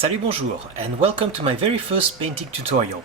Salut bonjour and welcome to my very first painting tutorial.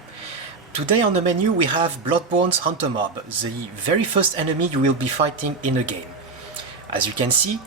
Today on the menu we have Bloodborne's Hunter Mob, the very first enemy you will be fighting in a game. As you can see,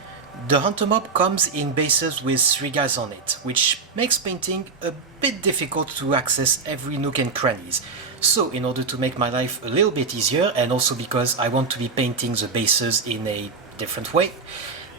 the Hunter Mob comes in bases with 3 guys on it, which makes painting a bit difficult to access every nook and crannies. So in order to make my life a little bit easier, and also because I want to be painting the bases in a different way,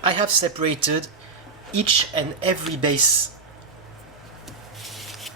I have separated each and every base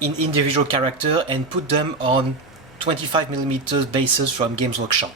in individual character and put them on 25mm bases from Games Workshop.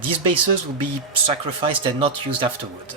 These bases will be sacrificed and not used afterward.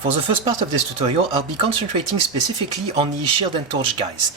For the first part of this tutorial, I'll be concentrating specifically on the shield and torch guys.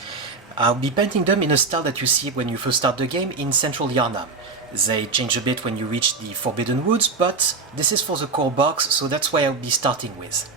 I'll be painting them in a style that you see when you first start the game in Central Yarnam. They change a bit when you reach the Forbidden Woods, but this is for the core box, so that's what I'll be starting with.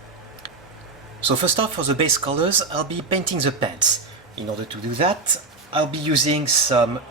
So first off, for the base colors, I'll be painting the pants. In order to do that, I'll be using some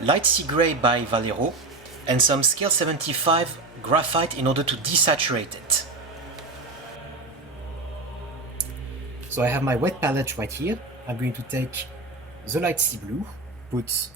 light sea gray by Vallejo and some scale 75 graphite in order to desaturate it. So I have my wet palette right here. I'm going to take the light sea blue, put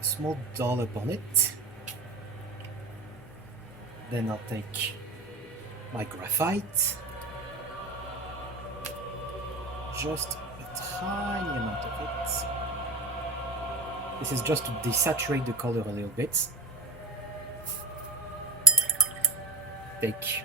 a small dollop on it. Then I'll take my graphite. Just a tiny amount of it. This is just to desaturate the color a little bit. Take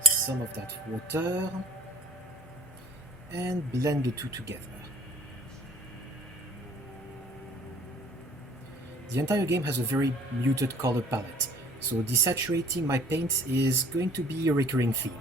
some of that water and blend the two together. The entire game has a very muted color palette, so desaturating my paints is going to be a recurring theme.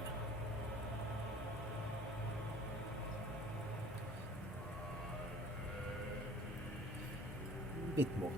Bit more.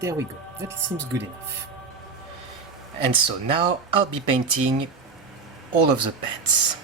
There we go, that seems good enough. And so now I'll be painting all of the pants.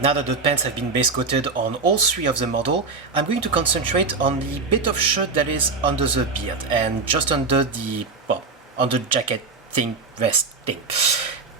Now that the pants have been base coated on all 3 of the model, I'm going to concentrate on the bit of shirt that is under the beard and just under the, well, under jacket thing, vest thing.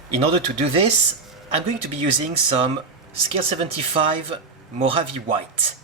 In order to do this, I'm going to be using some scale 75 Mojave white.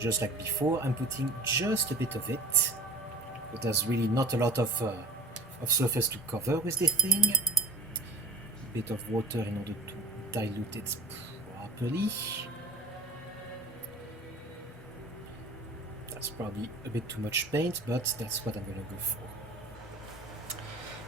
Just like before, I'm putting just a bit of it, but there's really not a lot of surface to cover with this thing. Bit of water in order to dilute it properly. That's probably a bit too much paint, but that's what I'm gonna go for.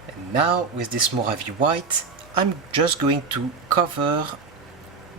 And now with this Mojave white, I'm just going to cover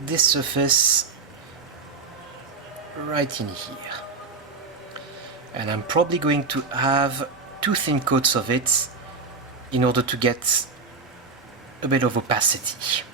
this surface right in here. And I'm probably going to have 2 thin coats of it in order to get a bit of opacity.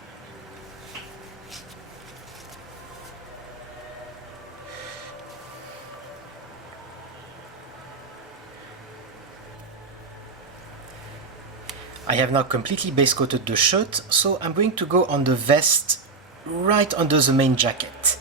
I have now completely base coated the shirt, so I'm going to go on the vest right under the main jacket.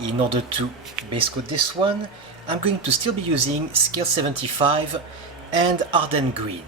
In order to base coat this one, I'm going to still be using scale 75 and Ardennes green.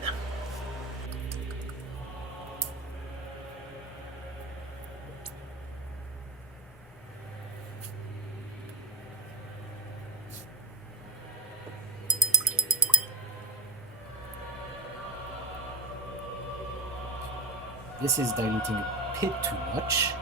This is diluting a bit too much.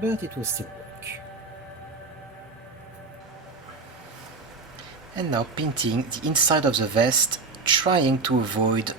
But it will still work. And now painting the inside of the vest, trying to avoid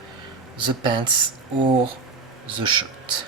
the pants or the shirt.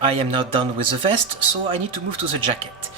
I am now done with the vest, so I need to move to the jacket.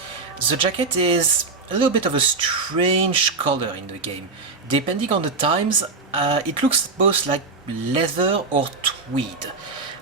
The jacket is a little bit of a strange color in the game. Depending on the times, it looks both like leather or tweed.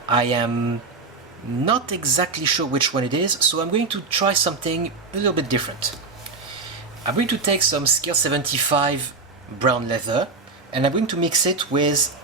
I am not exactly sure which one it is, so I'm going to try something a little bit different. I'm going to take some Scale 75 brown leather, and I'm going to mix it with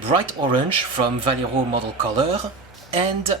bright orange from Vallejo Model Color and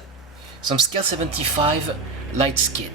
some Scale 75 light skin.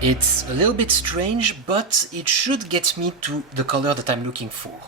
It's a little bit strange, but it should get me to the color that I'm looking for.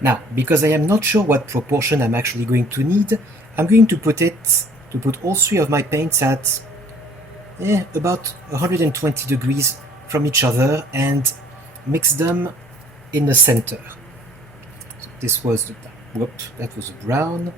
Now, because I am not sure what proportion I'm actually going to need, I'm going to put all three of my paints at about 120 degrees from each other and mix them in the center. So this was that was the brown.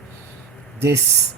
This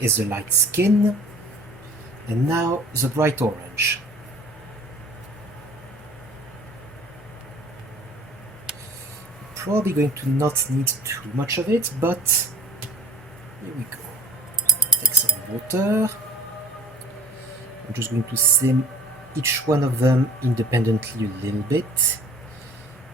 is the light skin, and now the bright orange. Probably going to not need too much of it, but here we go. Take some water. I'm just going to slim each one of them independently a little bit,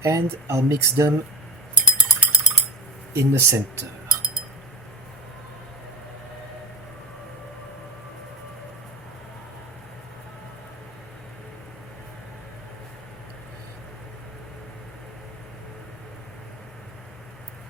and I'll mix them in the center.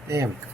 There we go.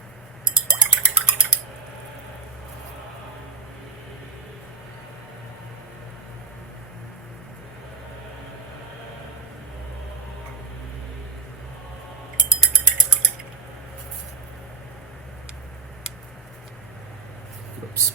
Oops.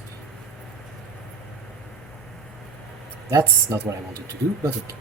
That's not what I wanted to do, but okay.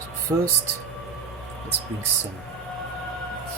So first, let's bring some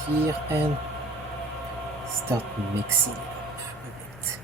here and start mixing it up a bit.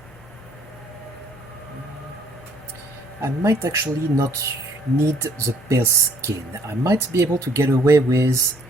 I might actually not need the pale skin. I might be able to get away with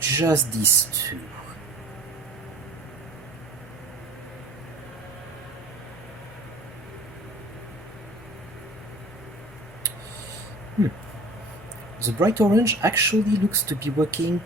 just these two. The bright orange actually looks to be working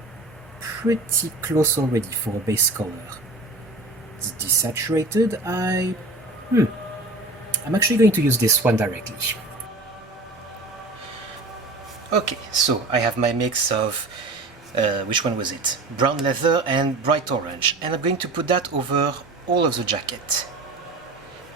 pretty close already for a base color. It's desaturated. I'm actually going to use this one directly. Okay, so I have my mix of which one was it? Brown leather and bright orange, and I'm going to put that over all of the jacket.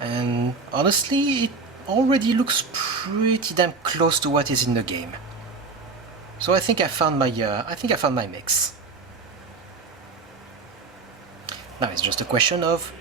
And honestly, it already looks pretty damn close to what is in the game. So I think I found my mix. Now it's just a question of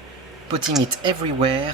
putting it everywhere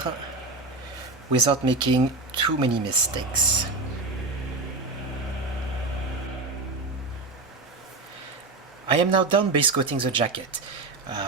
without making too many mistakes. I am now done base coating the jacket.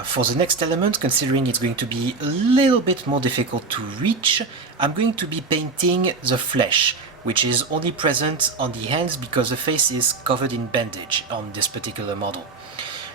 For the next element, considering it's going to be a little bit more difficult to reach, I'm going to be painting the flesh, which is only present on the hands because the face is covered in bandage on this particular model.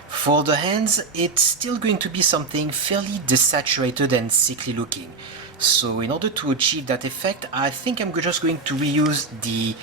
For the hands, it's still going to be something fairly desaturated and sickly looking. So in order to achieve that effect, I think I'm just going to reuse the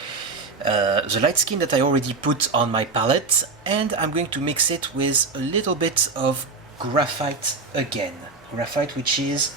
light skin that I already put on my palette, and I'm going to mix it with a little bit of graphite again. Graphite, which is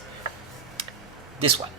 this one,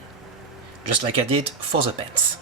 just like I did for the pants.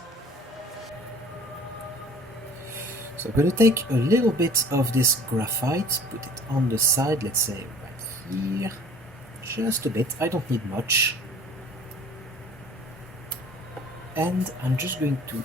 So I'm going to take a little bit of this graphite, put it on the side, let's say right here, just a bit, I don't need much. And I'm just going to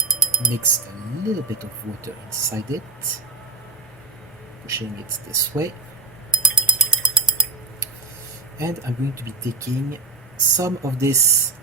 mix a little bit of water inside it, pushing it this way. And I'm going to be taking some of this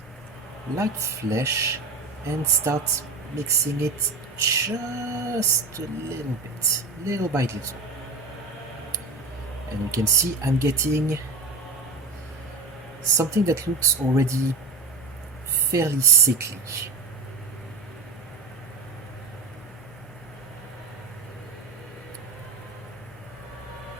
light flesh and start mixing it just a little bit, little by little. And you can see I'm getting something that looks already fairly sickly.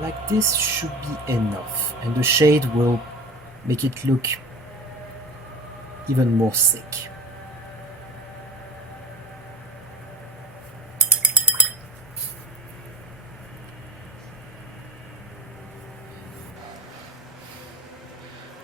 like this should be enough, and the shade will make it look even more thick.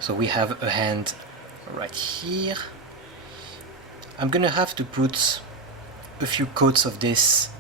So we have a hand right here. I'm gonna have to put a few coats of this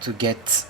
to get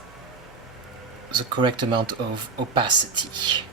the correct amount of opacity.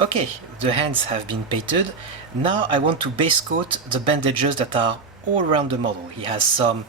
Okay, the hands have been painted. Now I want to base coat the bandages that are all around the model. He has some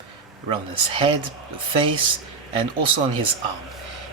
around his head, the face, and also on his arm.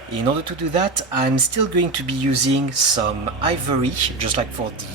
In order to do that, I'm still going to be using some ivory, just like for the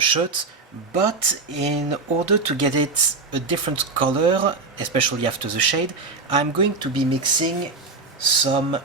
shirt, but in order to get it a different color, especially after the shade, I'm going to be mixing some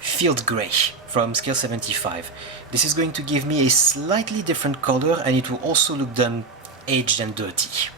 field gray from skill 75. This is going to give me a slightly different color, and it will also look done aged and dirty.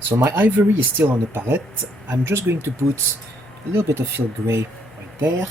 So my ivory is still on the palette. I'm just going to put a little bit of field gray right there.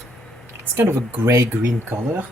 It's kind of a gray-green color.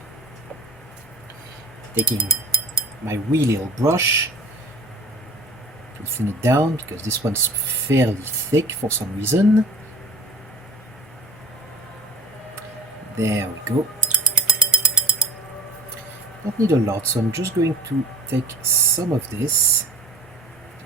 Taking my wee little brush to thin it down, because this one's fairly thick for some reason. There we go. Don't need a lot, so I'm just going to take some of this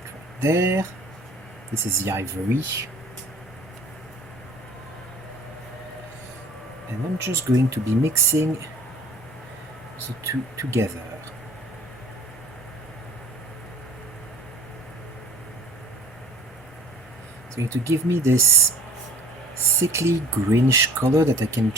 right there. This is the ivory. And I'm just going to be mixing the two together. It's going to give me this sickly greenish color that I can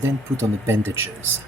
then put on the bandages.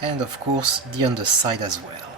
And of course the underside as well.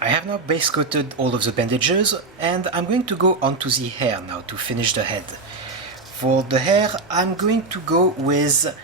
I have now base coated all of the bandages, and I'm going to go onto the hair now to finish the head. For the hair, I'm going to go with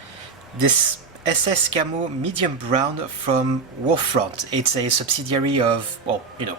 this SS Camo medium brown from Warfront. It's a subsidiary of, well, you know,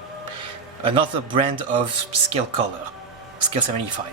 another brand of scale color. Scale 75.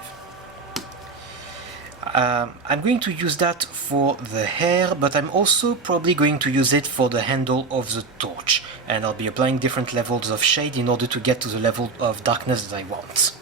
I'm going to use that for the hair, but I'm also probably going to use it for the handle of the torch, and I'll be applying different levels of shade in order to get to the level of darkness that I want.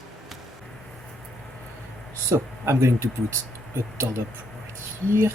So I'm going to put a dollop right here.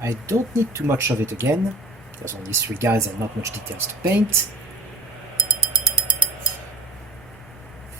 I don't need too much of it again. There's only 3 guys and not much details to paint.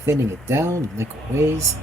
Thinning it down in equal ways.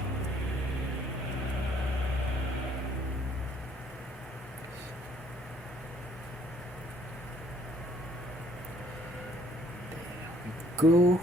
There we go.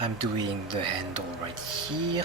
I'm doing the handle right here.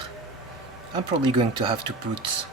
I'm probably going to have to put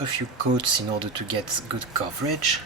a few coats in order to get good coverage.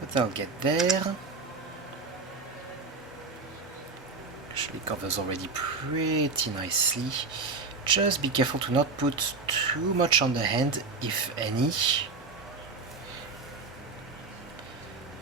But I'll get there. Actually covers already pretty nicely. Just be careful to not put too much on the hand, if any.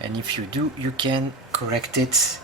And if you do, you can correct it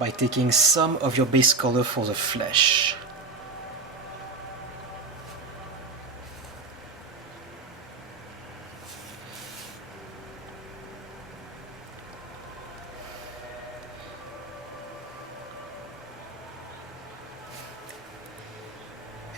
by taking some of your base color for the flesh.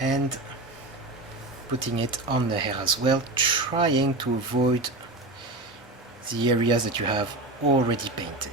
and putting it on the hair as well, trying to avoid the areas that you have already painted.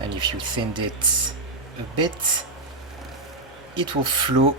And if you thinned it a bit, it will flow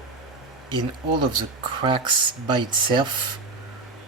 in all of the cracks by itself,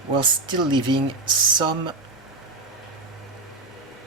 while still leaving some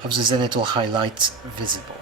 of the zenithal highlight visible.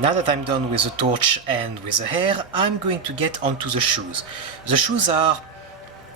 Now that I'm done with the torch and with the hair, I'm going to get onto the shoes. The shoes are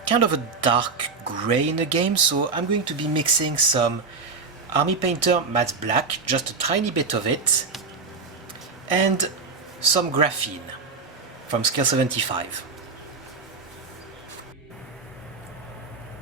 kind of a dark grey in the game, so I'm going to be mixing some Army Painter matte black, just a tiny bit of it, and some Graphene from skill 75.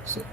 So,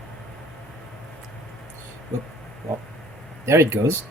oh, well, there it goes.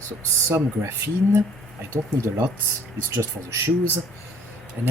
So some Graphene. I don't need a lot, it's just for the shoes. And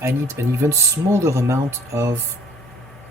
I need an even smaller amount of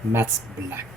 matte black.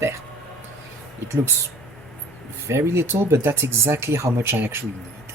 There. It looks very little, but that's exactly how much I actually need.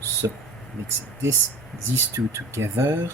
So, mixing these two together.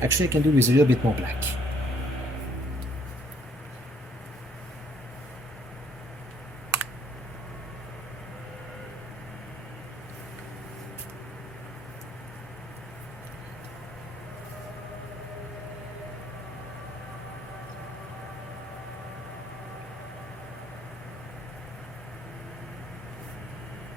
Actually, I can do with a little bit more black.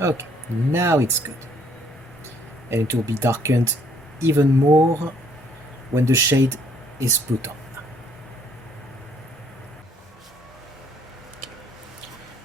Okay, now it's good. And it will be darkened even more when the shade is put on. Okay.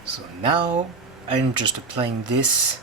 So now I'm just applying this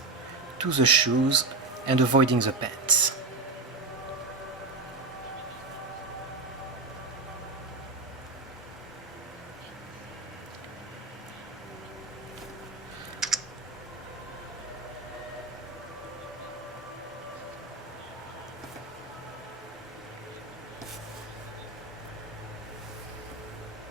to the shoes and avoiding the pants.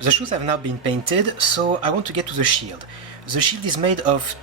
The shoes have now been painted, so I want to get to the shield. The shield is made of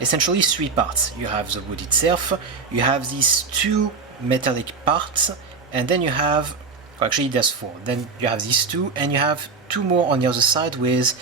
essentially three parts. You have the wood itself, you have these two metallic parts, and then you have, well, actually there's four. Then you have these two, and you have two more on the other side with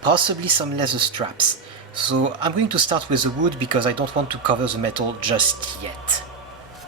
possibly some leather straps. So I'm going to start with the wood because I don't want to cover the metal just yet.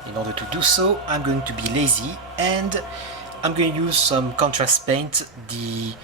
In order to do so, I'm going to be lazy and I'm going to use some contrast paint, the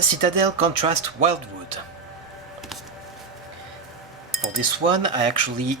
Citadel Contrast Wildwood. For this one, I actually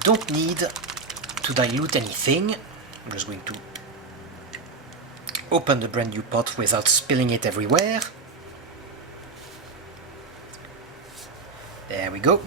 don't need to dilute anything. I'm just going to open the brand new pot without spilling it everywhere. There we go.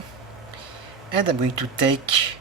And I'm going to take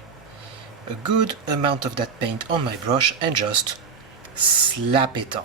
a good amount of that paint on my brush and just slap it on.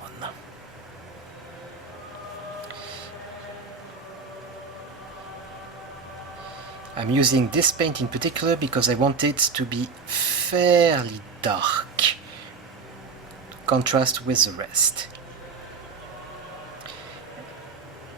I'm using this paint in particular because I want it to be fairly dark to contrast with the rest.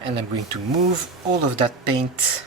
And I'm going to move all of that paint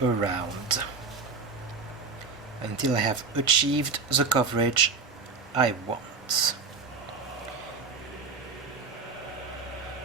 around until I have achieved the coverage I want.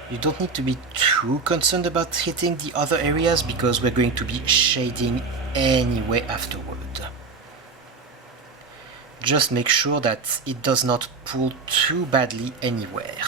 You don't need to be too concerned about hitting the other areas because we're going to be shading anyway afterward. Just make sure that it does not pull too badly anywhere.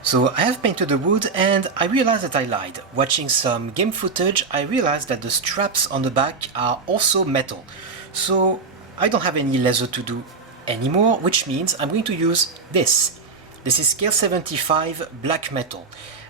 So I have painted the wood and I realized that I lied. Watching some game footage, I realized that the straps on the back are also metal. So I don't have any laser to do anymore, which means I'm going to use this. This is scale 75 black metal.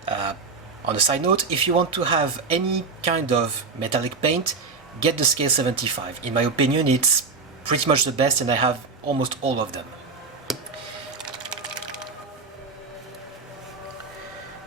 On a side note, if you want to have any kind of metallic paint, get the scale 75. In my opinion, it's pretty much the best, and I have almost all of them.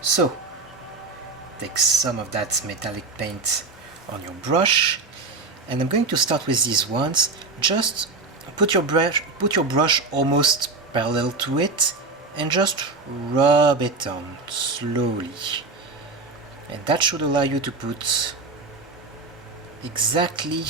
So, take some of that metallic paint on your brush, and I'm going to start with these ones. Just put your brush almost parallel to it, and just rub it on slowly. And that should allow you to put exactly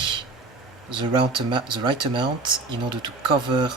the right amount in order to cover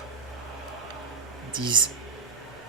these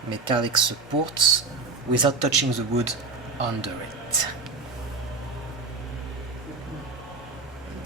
metallic supports without touching the wood under it.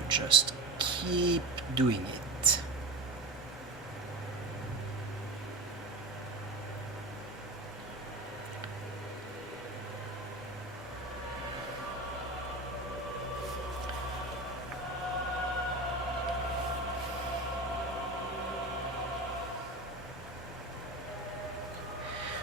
Just keep doing it.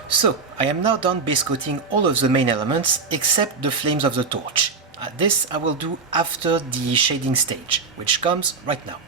So, I am now done base coating all of the main elements except the flames of the torch. This I will do after the shading stage, which comes right now.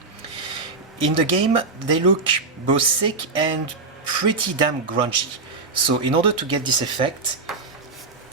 In the game, they look both sick and pretty damn grungy. So in order to get this effect,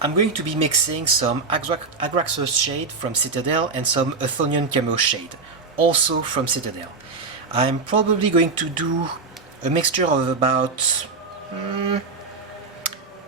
I'm going to be mixing some Agraxos shade from Citadel and some Athonian camo shade, also from Citadel. I'm probably going to do a mixture of about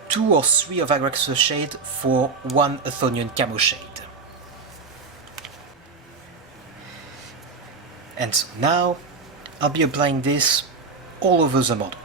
2 or 3 of Agraxos shade for 1 Athonian camo shade. And so now I'll be applying this all over the model.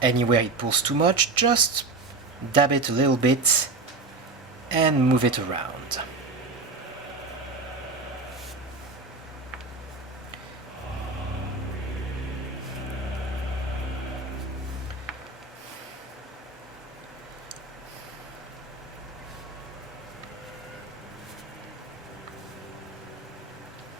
Anywhere it pulls too much, just dab it a little bit and move it around.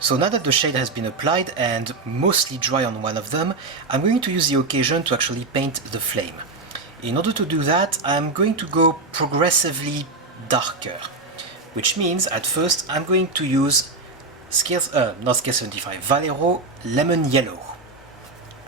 So now that the shade has been applied and mostly dry on one of them, I'm going to use the occasion to actually paint the flame. In order to do that, I'm going to go progressively darker, which means at first I'm going to use not scale 75, Vallejo Lemon Yellow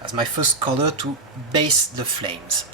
as my first color to base the flames.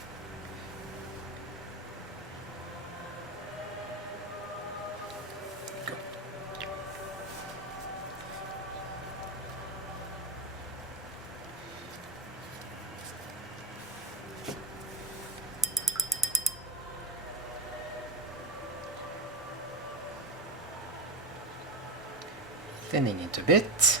Thinning it a bit,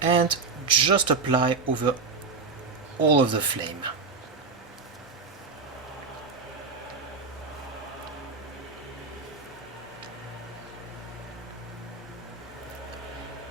and just apply over all of the flame.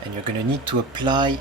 And you're going to need to apply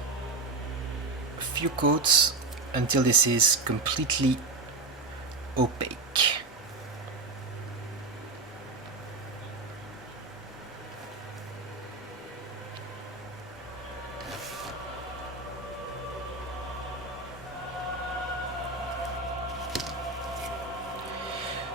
a few coats until this is completely opaque.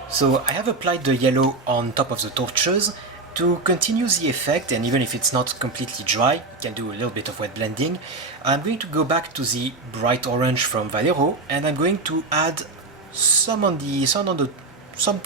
So I have applied the yellow on top of the torches. To continue the effect, and even if it's not completely dry, you can do a little bit of wet blending, I'm going to go back to the bright orange from Vallejo, and I'm going to add some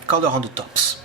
color on the tops.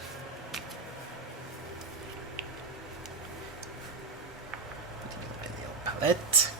Put in a little palette.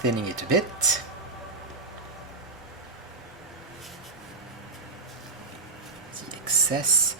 Thinning it a bit. The excess.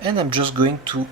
And I'm just going to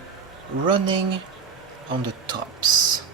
running on the tops.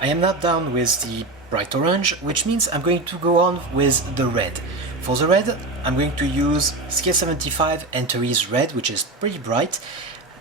I am not done with the bright orange, which means I'm going to go on with the red. For the red, I'm going to use Scale 75 Antares red, which is pretty bright,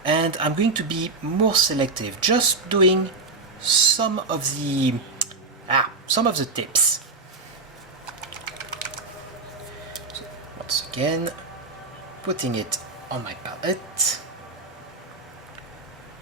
and I'm going to be more selective, just doing some of the tips. So once again, putting it on my palette.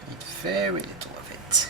Need very little of it.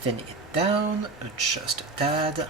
Thinning it down, just a tad.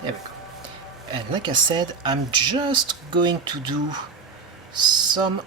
There we go. And like I said, I'm just going to do some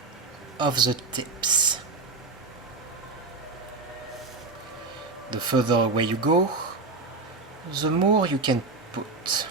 of the tips. The further away you go, the more you can put.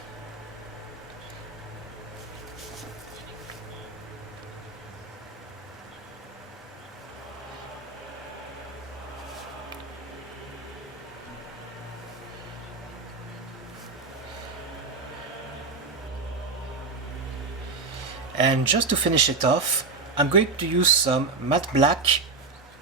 And just to finish it off, I'm going to use some matte black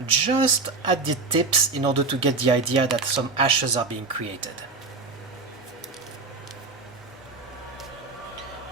just at the tips in order to get the idea that some ashes are being created.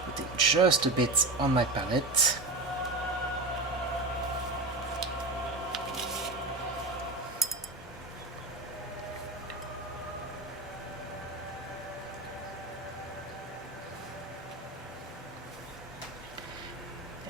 Putting just a bit on my palette.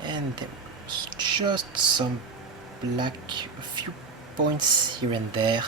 And there was just some black, a few points here and there.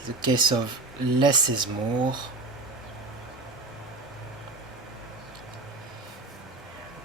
It's a case of less is more.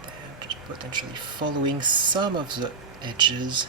Then just potentially following some of the edges.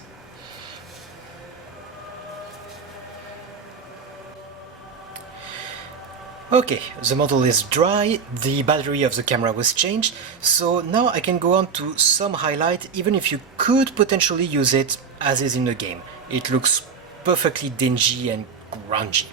Okay, the model is dry, the battery of the camera was changed, so now I can go on to some highlight, even if you could potentially use it as is in the game. It looks perfectly dingy and grungy.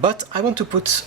But I want to put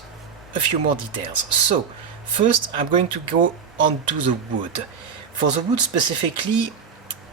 a few more details. So, first I'm going to go on to the wood. For the wood specifically,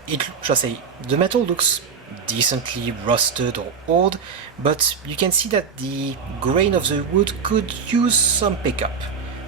the metal looks decently rusted or old, but you can see that the grain of the wood could use some pickup.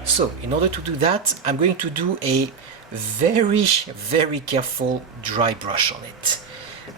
So in order to do that, I'm going to do a very careful dry brush on it.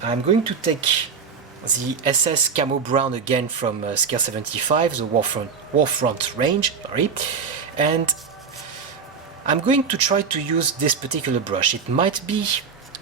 I'm going to take the SS Camo Brown again from Scale 75, the Warfront range, and I'm going to try to use this particular brush. It might be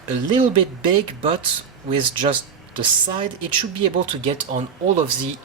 a little bit big, but with just the side, it should be able to get on all of the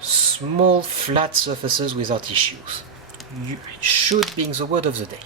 small flat surfaces without issues. Should being the word of the day.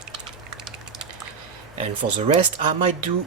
And for the rest, I might do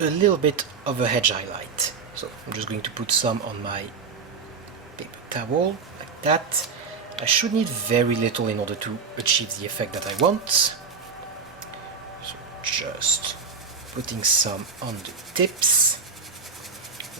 a little bit of a hedge highlight. So I'm just going to put some on my paper towel, like that. I should need very little in order to achieve the effect that I want. So just putting some on the tips,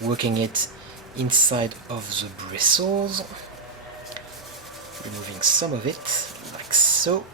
working it inside of the bristles, removing some of it, like so,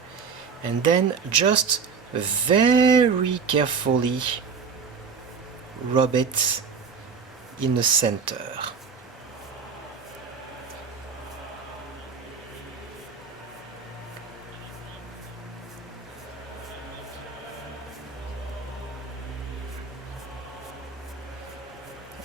and then just very carefully rub it in the center.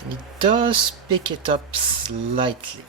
And it does pick it up slightly.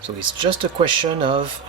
So it's just a question of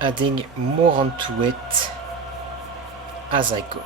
adding more onto it as I go.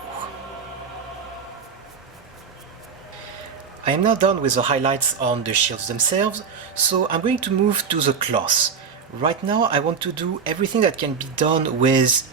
I am now done with the highlights on the shields themselves, so I'm going to move to the cloth. Right now I want to do everything that can be done with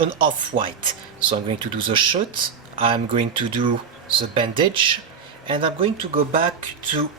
an off-white. So I'm going to do the shirt, I'm going to do the bandage, and I'm going to go back to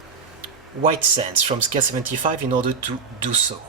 white sands from Scale 75 in order to do so.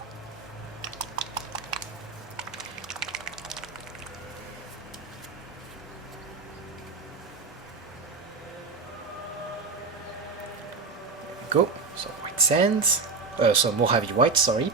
go. So white sands, so Mojave white, sorry.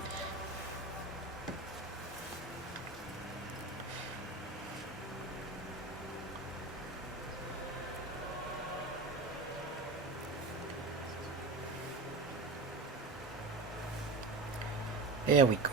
There we go.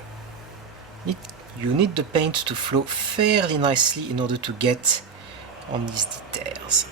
You need the paint to flow fairly nicely in order to get on these details.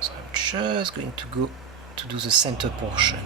So I'm just going to go to do the center portion,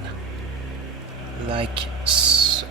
like so.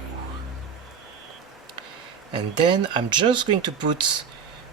And then I'm just going to put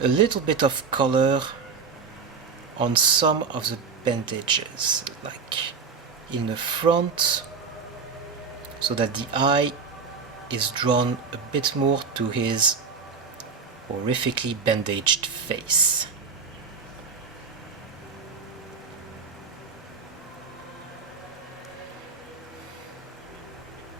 a little bit of color on some of the bandages, like in the front, so that the eye is drawn a bit more to his horrifically bandaged face.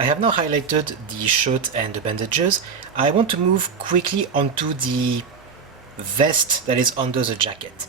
I have now highlighted the shirt and the bandages. I want to move quickly onto the vest that is under the jacket.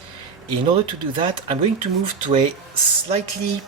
In order to do that, I'm going to move to a slightly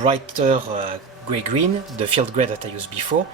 brighter grey-green, the field grey that I used before,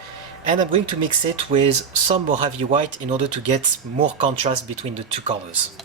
and I'm going to mix it with some Mojave white in order to get more contrast between the two colors.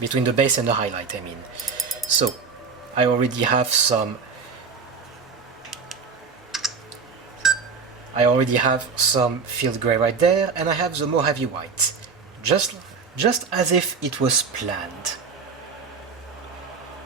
Between the base and the highlight, I mean. So, I already have some field grey right there, and I have the Mojave white. Just as if it was planned.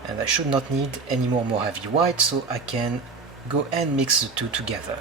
And I should not need any more Mojave white, so I can go and mix the two together.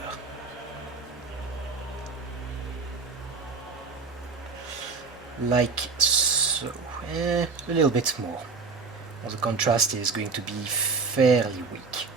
Like so. A little bit more. The contrast is going to be fairly weak.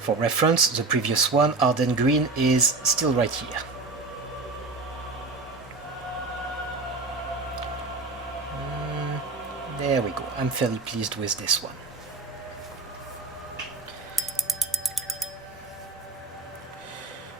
For reference, the previous one, Ardennes green, is still right here. There we go. I'm fairly pleased with this one.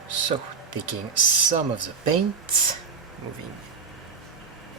So, taking some of the paint, moving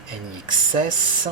any excess,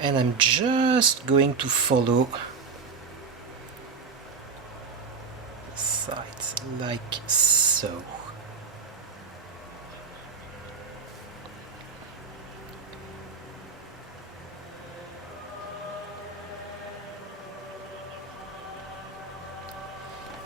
and I'm just going to follow the sides like so.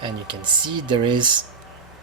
And you can see there is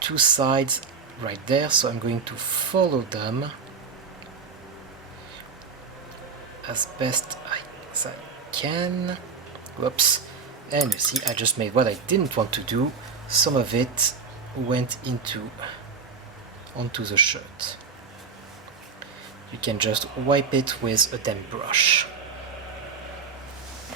two sides right there, so I'm going to follow them as best as I can. Whoops. And you see, I just made what I didn't want to do. Some of it went onto the shirt. You can just wipe it with a damp brush.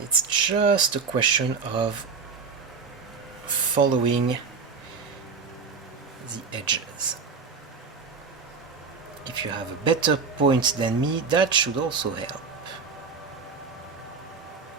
It's just a question of following the edges. If you have a better point than me, that should also help.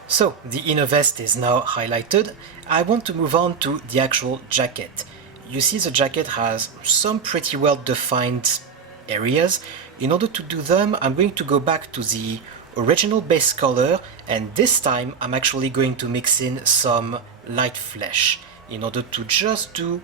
So, the inner vest is now highlighted. I want to move on to the actual jacket. You see the jacket has some pretty well defined areas. In order to do them, I'm going to go back to the original base color, and this time I'm actually going to mix in some light flesh in order to just do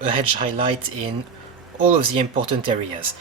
a edge highlight in all of the important areas.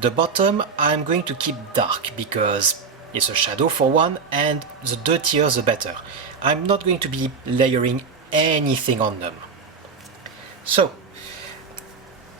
The bottom I'm going to keep dark because it's a shadow for one, and the dirtier the better. I'm not going to be layering anything on them. So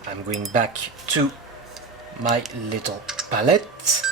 I'm going back to my little palette.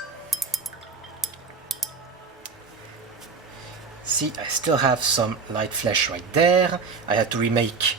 See, I still have some light flesh right there. I had to remake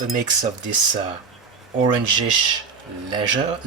a mix of this orangish leather,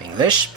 English.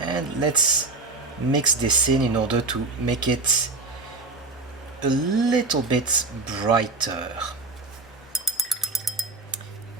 And let's mix this in order to make it a little bit brighter.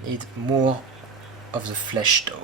Need more of the flesh tone.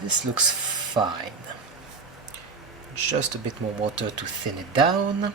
this looks fine. Just a bit more water to thin it down.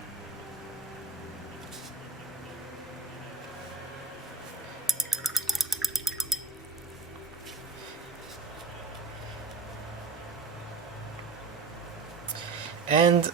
And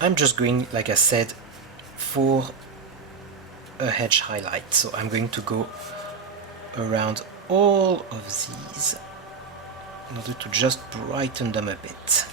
I'm just going, like I said, for a edge highlight. So I'm going to go around all of these in order to just brighten them a bit.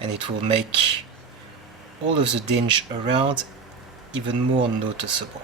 And it will make all of the dinge around even more noticeable.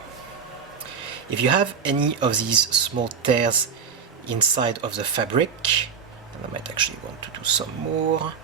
If you have any of these small tears inside of the fabric, and I might actually want to do some more,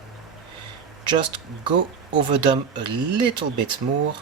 just go over them a little bit more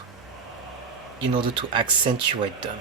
in order to accentuate them.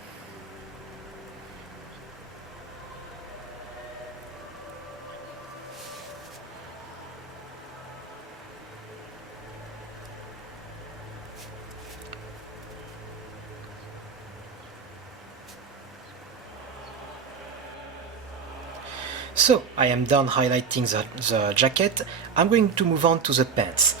So I am done highlighting the jacket. I'm going to move on to the pants.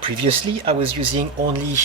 Previously I was using only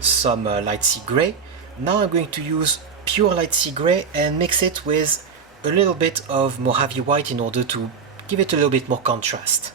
some light sea gray. Now I'm going to use pure light sea gray and mix it with a little bit of Mojave white in order to give it a little bit more contrast.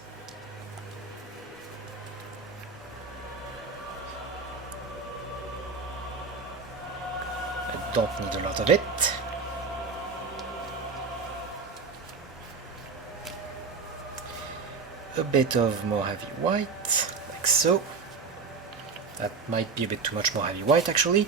I don't need a lot of it. A bit of Mojave white, like so. That might be a bit too much Mojave white actually.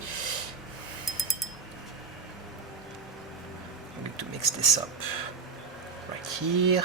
I'm going to mix this up right here.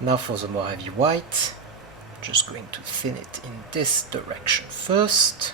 Now for the Mojave white, just going to thin it in this direction first.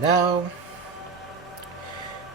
Now,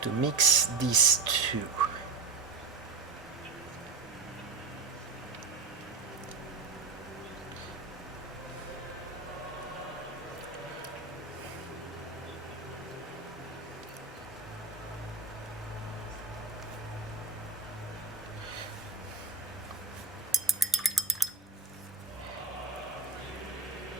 to mix these two.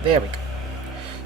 There we go.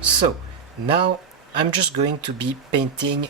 So now I'm just going to be painting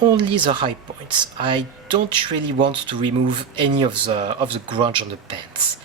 only the high points. I don't really want to remove any of the grunge on the pants.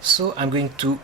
So I'm going to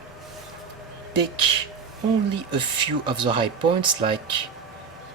pick only a few of the high points, like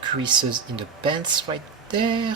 creases in the pants right there.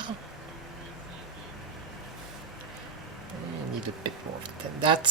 I need a bit more than that.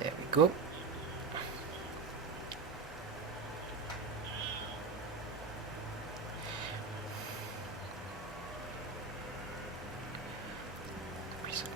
There we go.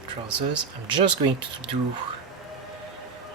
Trousers. I'm just going to do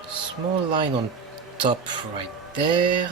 a small line on top right there,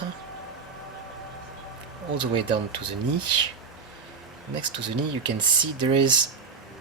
all the way down to the knee. Next to the knee you can see there is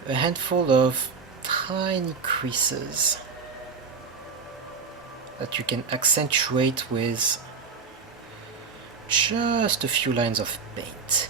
a handful of tiny creases that you can accentuate with just a few lines of paint.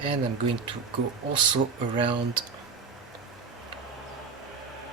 And I'm going to go also around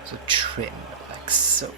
the trim, like so.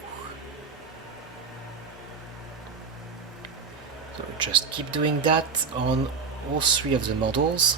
So just keep doing that on all three of the models,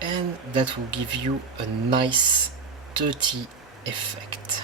and that will give you a nice dirty effect.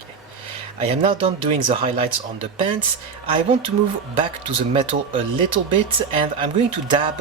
Okay. I am now done doing the highlights on the pants. I want to move back to the metal a little bit, and I'm going to dab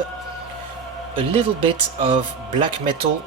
a little bit of black metal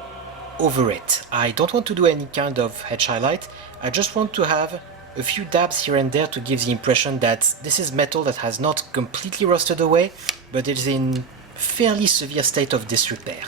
over it. I don't want to do any kind of edge highlight. I just want to have a few dabs here and there to give the impression that this is metal that has not completely rusted away, but is in fairly severe state of disrepair.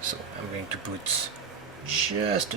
So I'm going to put just,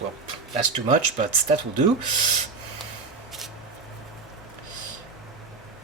well, that's too much, but that will do.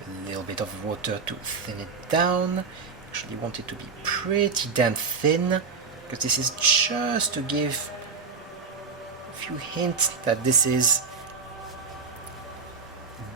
A little bit of water to thin it down. Actually want it to be pretty damn thin, because this is just to give a few hints that this is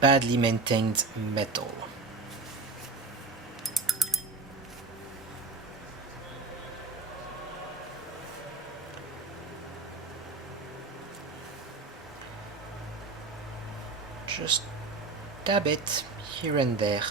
badly maintained metal. Just dab it here and there.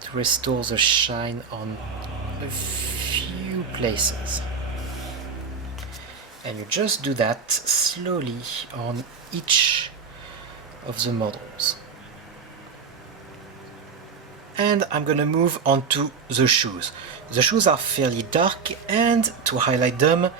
To restore the shine on a few places. And you just do that slowly on each of the models. And I'm gonna move on to the shoes. The shoes are fairly dark, and to highlight them,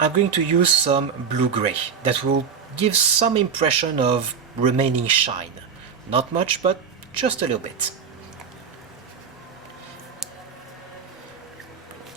I'm going to use some blue-gray that will give some impression of remaining shine. Not much, but just a little bit.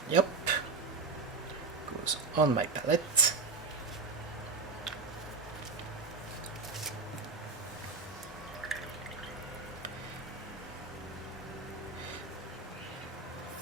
Yep, goes on my palette.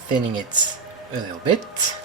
Thinning it a little bit.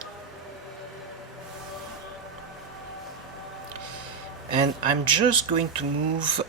And I'm just going to move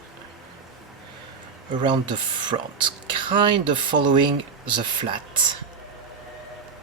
around the front, kind of following the flat.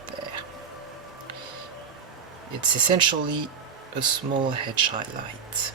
There. It's essentially a small edge highlight.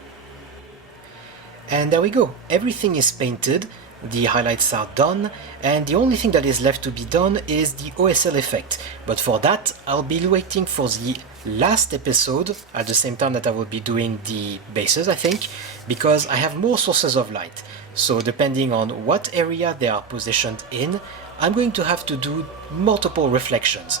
And there we go, everything is painted, the highlights are done, and the only thing that is left to be done is the OSL effect. But for that, I'll be waiting for the last episode, at the same time that I will be doing the bases, I think, because I have more sources of light. So depending on what area they are positioned in, I'm going to have to do multiple reflections.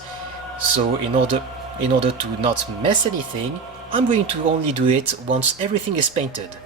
So in order to not mess anything, I'm going to only do it once everything is painted.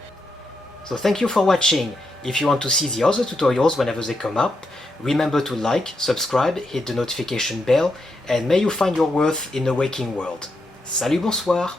So thank you for watching. If you want to see the other tutorials whenever they come up, remember to like, subscribe, hit the notification bell, and may you find your worth in the waking world. Salut, bonsoir!